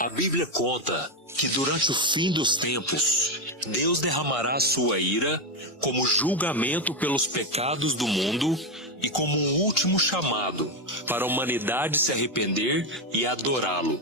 A Bíblia conta que durante o fim dos tempos, Deus derramará sua ira como julgamento pelos pecados do mundo e como um último chamado para a humanidade se arrepender e adorá-lo.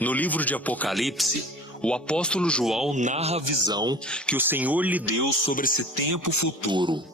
No livro de Apocalipse, o apóstolo João narra a visão que o Senhor lhe deu sobre esse tempo futuro.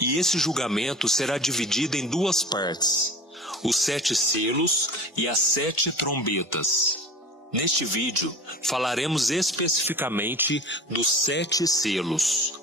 E esse julgamento será dividido em duas partes: os 7 selos e as 7 trombetas. Neste vídeo, falaremos especificamente dos 7 selos.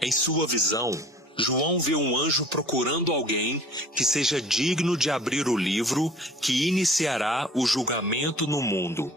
Em sua visão, João vê um anjo procurando alguém que seja digno de abrir o livro que iniciará o julgamento no mundo.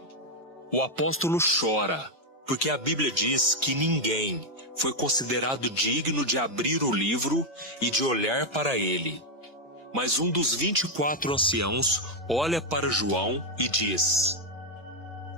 O apóstolo chora, porque a Bíblia diz que ninguém foi considerado digno de abrir o livro e de olhar para ele. Mas um dos 24 anciãos olha para João e diz: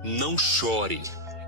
"Não chore,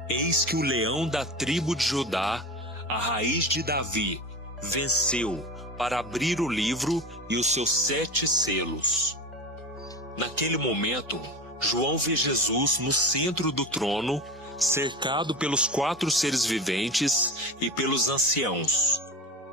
eis que o leão da tribo de Judá, a raiz de Davi, venceu para abrir o livro e os seus 7 selos." Naquele momento, João vê Jesus no centro do trono, cercado pelos 4 seres viventes e pelos anciãos.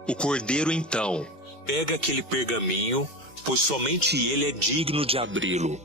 O cordeiro então pega aquele pergaminho, pois somente ele é digno de abri-lo.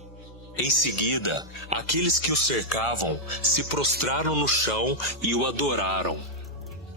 Em seguida, aqueles que o cercavam se prostraram no chão e o adoraram.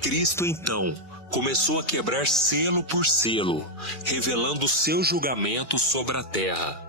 Cristo então começou a quebrar selo por selo, revelando o seu julgamento sobre a terra.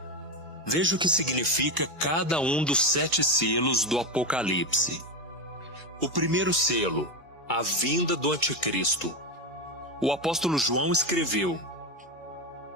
Veja o que significa cada um dos 7 selos do Apocalipse. O primeiro selo, a vinda do Anticristo. O apóstolo João escreveu: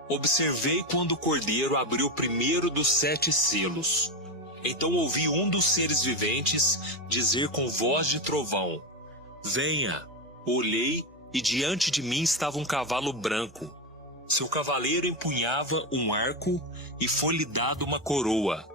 "Observei quando o cordeiro abriu o primeiro dos 7 selos. Então ouvi um dos seres viventes dizer com voz de trovão: Venha! Olhei, e diante de mim estava um cavalo branco. Seu cavaleiro empunhava um arco e foi-lhe dado uma coroa.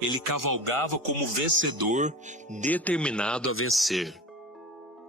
Ele cavalgava como vencedor, determinado a vencer."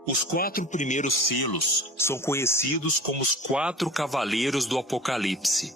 Os 4 primeiros selos são conhecidos como os 4 cavaleiros do Apocalipse.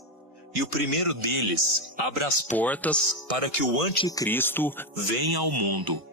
E o primeiro deles abre as portas para que o Anticristo venha ao mundo.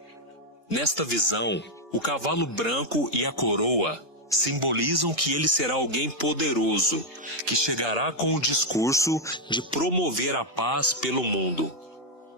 Nesta visão, o cavalo branco e a coroa simbolizam que ele será alguém poderoso, que chegará com o discurso de promover a paz pelo mundo.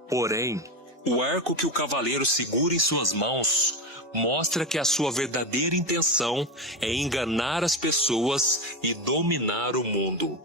Porém, o arco que o cavaleiro segura em suas mãos mostra que a sua verdadeira intenção é enganar as pessoas e dominar o mundo.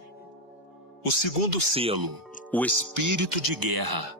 O segundo selo, o espírito de guerra.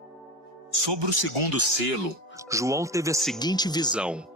Sobre o segundo selo, João teve a seguinte visão: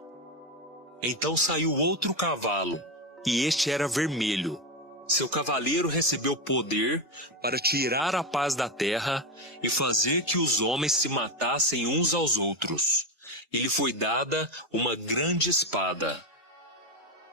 "Então saiu outro cavalo, e este era vermelho. Seu cavaleiro recebeu poder para tirar a paz da terra e fazer que os homens se matassem uns aos outros. E lhe foi dada uma grande espada."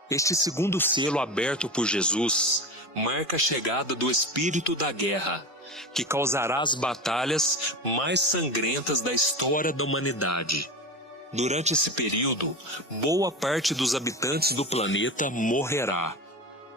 Este segundo selo aberto por Jesus marca a chegada do espírito da guerra, que causará as batalhas mais sangrentas da história da humanidade. Durante esse período, boa parte dos habitantes do planeta morrerá.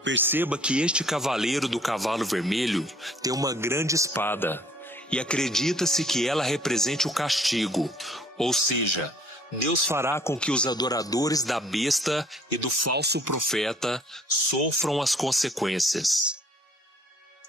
Perceba que este cavaleiro do cavalo vermelho tem uma grande espada, e acredita-se que ela represente o castigo, ou seja, Deus fará com que os adoradores da besta e do falso profeta sofram as consequências.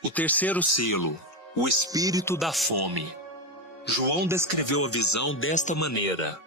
O terceiro selo, o espírito da fome. João descreveu a visão desta maneira: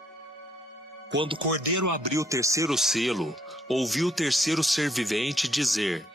"Quando o cordeiro abriu o terceiro selo, ouvi o terceiro ser vivente dizer: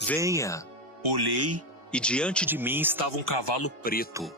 Venha! Olhei, e diante de mim estava um cavalo preto.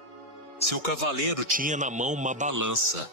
Seu cavaleiro tinha na mão uma balança.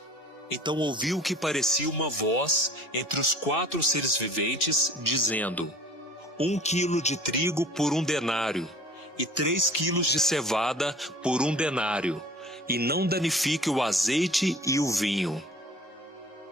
Então ouvi o que parecia uma voz entre os 4 seres viventes, dizendo: 1 quilo de trigo por 1 denário, e 3 quilos de cevada por 1 denário, e não danifique o azeite e o vinho."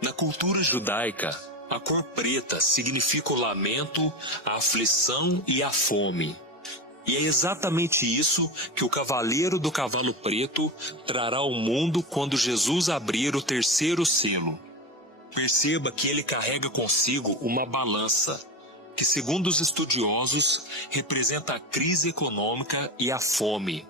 Na cultura judaica, a cor preta significa o lamento, a aflição e a fome. E é exatamente isso que o cavaleiro do cavalo preto trará ao mundo quando Jesus abrir o terceiro selo. Perceba que ele carrega consigo uma balança, que, segundo os estudiosos, representa a crise econômica e a fome.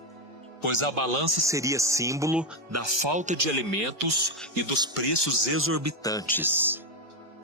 pois a balança seria símbolo da falta de alimentos e dos preços exorbitantes.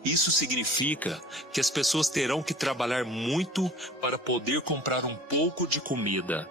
Isso significa que as pessoas terão que trabalhar muito para poder comprar um pouco de comida.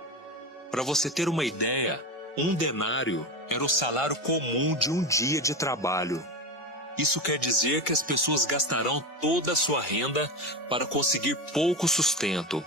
Para você ter uma ideia, 1 denário era o salário comum de um dia de trabalho. Isso quer dizer que as pessoas gastarão toda a sua renda para conseguir pouco sustento.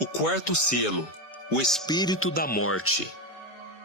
O quarto selo, o espírito da morte.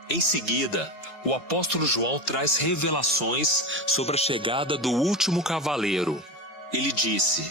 Em seguida, o apóstolo João traz revelações sobre a chegada do último cavaleiro. Ele disse: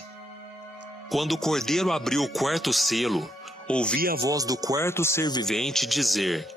Quando o cordeiro abriu o quarto selo, ouvi a voz do quarto ser vivente dizer: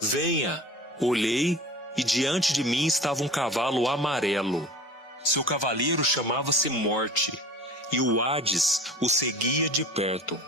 Venha! Olhei, e diante de mim estava um cavalo amarelo. Seu cavaleiro chamava-se Morte, e o Hades o seguia de perto.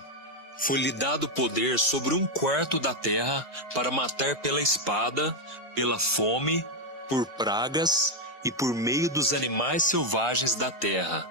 Foi-lhe dado poder sobre 1/4 da terra para matar pela espada, pela fome, por pragas e por meio dos animais selvagens da terra.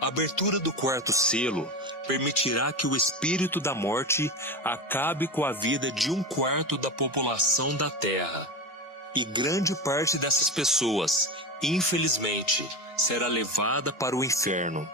A abertura do quarto selo permitirá que o espírito da morte acabe com a vida de 1/4 da população da terra. E grande parte dessas pessoas, infelizmente, será levada para o inferno.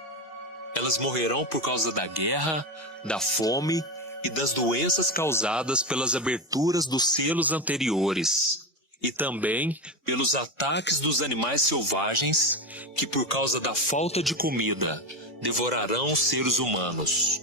Elas morrerão por causa da guerra, da fome e das doenças causadas pelas aberturas dos selos anteriores, e também pelos ataques dos animais selvagens que, por causa da falta de comida, devorarão os seres humanos.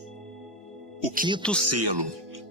O quinto selo,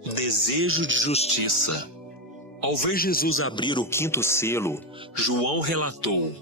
o desejo de justiça. Ao ver Jesus abrir o quinto selo, João relatou: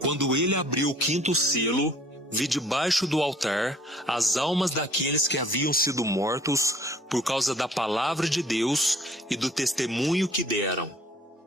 Quando ele abriu o quinto selo, vi debaixo do altar as almas daqueles que haviam sido mortos por causa da palavra de Deus e do testemunho que deram.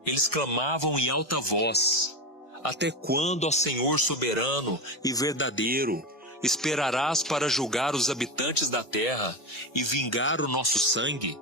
Eles clamavam em alta voz: Até quando, ó Senhor soberano e verdadeiro, esperarás para julgar os habitantes da terra e vingar o nosso sangue?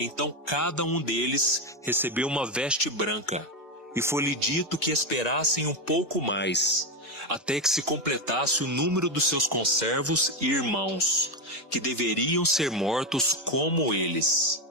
Então cada um deles recebeu uma veste branca, e foi-lhe dito que esperassem um pouco mais, até que se completasse o número dos seus conservos e irmãos, que deveriam ser mortos como eles.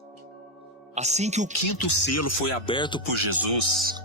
Assim que o quinto selo foi aberto por Jesus,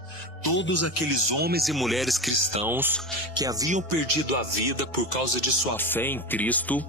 todos aqueles homens e mulheres cristãos que haviam perdido a vida por causa de sua fé em Cristo,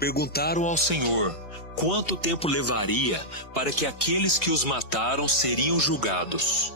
perguntaram ao Senhor quanto tempo levaria para que aqueles que os mataram seriam julgados.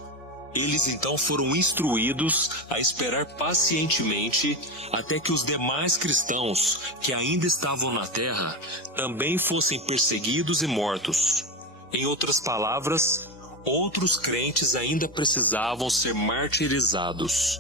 Eles então foram instruídos a esperar pacientemente até que os demais cristãos que ainda estavam na terra também fossem perseguidos e mortos. Em outras palavras, outros crentes ainda precisavam ser martirizados.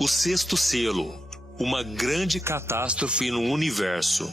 O sexto selo, uma grande catástrofe no universo.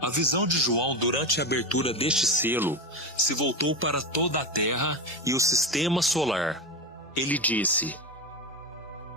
A visão de João durante a abertura deste selo se voltou para toda a Terra e o sistema solar. Ele disse: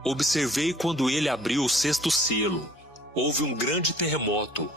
Observei quando ele abriu o sexto selo. Houve um grande terremoto.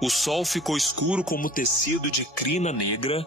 O sol ficou escuro como tecido de crina negra,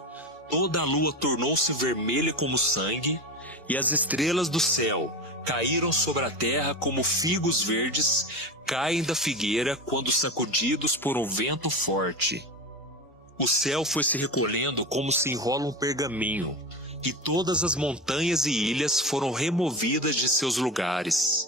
toda a lua tornou-se vermelha como sangue, e as estrelas do céu caíram sobre a terra como figos verdes caem da figueira quando sacudidos por um vento forte. O céu foi se recolhendo como se enrola um pergaminho, e todas as montanhas e ilhas foram removidas de seus lugares.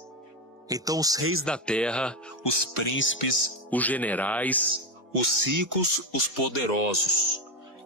Então os reis da terra, os príncipes, os generais, os ricos, os poderosos,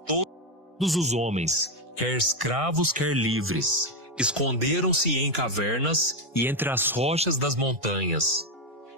todos os homens, quer escravos, quer livres, esconderam-se em cavernas e entre as rochas das montanhas.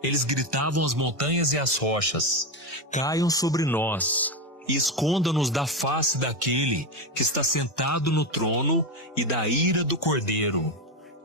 Eles gritavam às montanhas e às rochas: Caiam sobre nós e esconda-nos da face daquele que está sentado no trono e da ira do Cordeiro.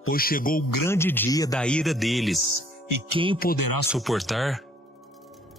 Pois chegou o grande dia da ira deles, e quem poderá suportar?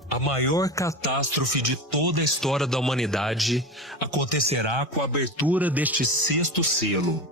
A maior catástrofe de toda a história da humanidade acontecerá com a abertura deste sexto selo.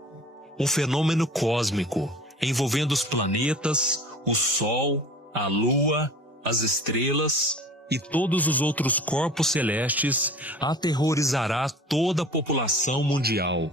Um fenômeno cósmico, envolvendo os planetas, o Sol, a Lua, as estrelas e todos os outros corpos celestes, aterrorizará toda a população mundial.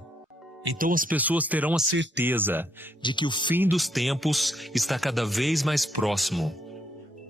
Então as pessoas terão a certeza de que o fim dos tempos está cada vez mais próximo.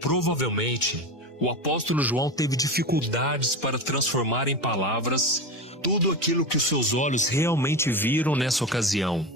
Provavelmente, o apóstolo João teve dificuldades para transformar em palavras tudo aquilo que os seus olhos realmente viram nessa ocasião.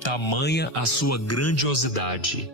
Tamanha a sua grandiosidade.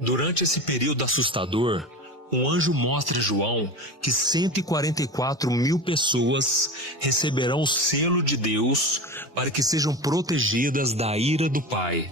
Durante esse período assustador, um anjo mostra a João que 144 mil pessoas receberão o selo de Deus para que sejam protegidas da ira do Pai.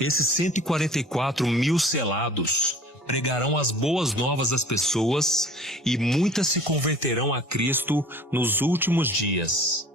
Esses 144 mil selados pregarão as boas novas às pessoas e muitas se converterão a Cristo nos últimos dias.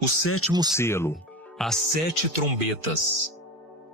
O sétimo selo, as 7 trombetas.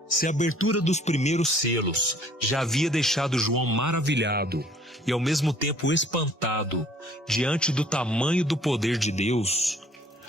Se a abertura dos primeiros selos já havia deixado João maravilhado e ao mesmo tempo espantado diante do tamanho do poder de Deus,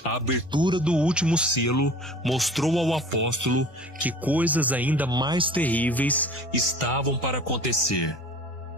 a abertura do último selo mostrou ao apóstolo que coisas ainda mais terríveis estavam para acontecer.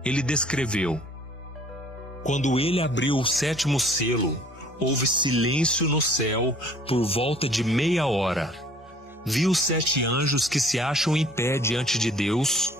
Ele descreveu: quando ele abriu o 7º selo, houve silêncio no céu por volta de meia hora. Vi os 7 anjos que se acham em pé diante de Deus.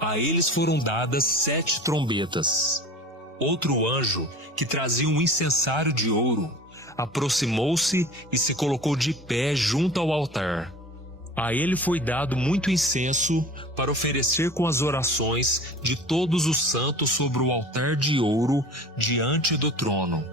A eles foram dadas 7 trombetas. Outro anjo, que trazia um incensário de ouro, aproximou-se e se colocou de pé junto ao altar. A ele foi dado muito incenso para oferecer com as orações de todos os santos sobre o altar de ouro diante do trono.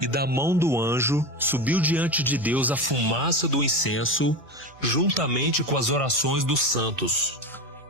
E da mão do anjo subiu diante de Deus a fumaça do incenso, juntamente com as orações dos santos.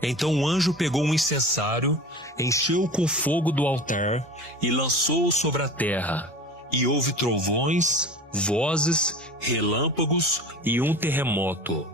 Então o anjo pegou um incensário, encheu-o com fogo do altar e lançou-o sobre a terra. E houve trovões, vozes, relâmpagos e um terremoto.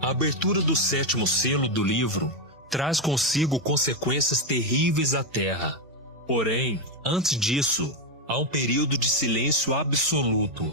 A abertura do 7º selo do livro traz consigo consequências terríveis à terra. Porém, antes disso, há um período de silêncio absoluto,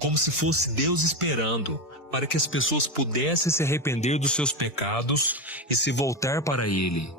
como se fosse Deus esperando para que as pessoas pudessem se arrepender dos seus pecados e se voltar para Ele.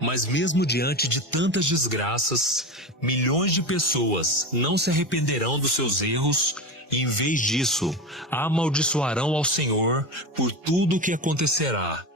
Mas mesmo diante de tantas desgraças, milhões de pessoas não se arrependerão dos seus erros e, em vez disso, amaldiçoarão ao Senhor por tudo o que acontecerá.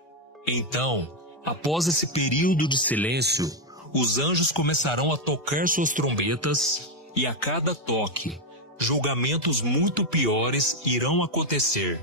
Então, após esse período de silêncio, os anjos começarão a tocar suas trombetas e a cada toque, julgamentos muito piores irão acontecer,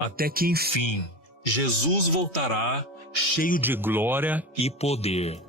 até que, enfim, Jesus voltará cheio de glória e poder.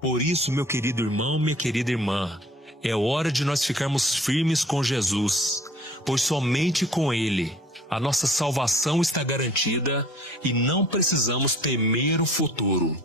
Por isso, meu querido irmão, minha querida irmã, é hora de nós ficarmos firmes com Jesus, pois somente com Ele a nossa salvação está garantida e não precisamos temer o futuro.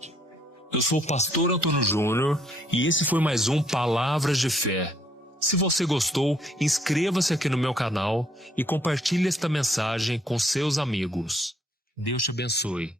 Eu sou o pastor Antônio Júnior e esse foi mais um Palavras de Fé. Se você gostou, inscreva-se aqui no meu canal e compartilhe esta mensagem com seus amigos. Deus te abençoe.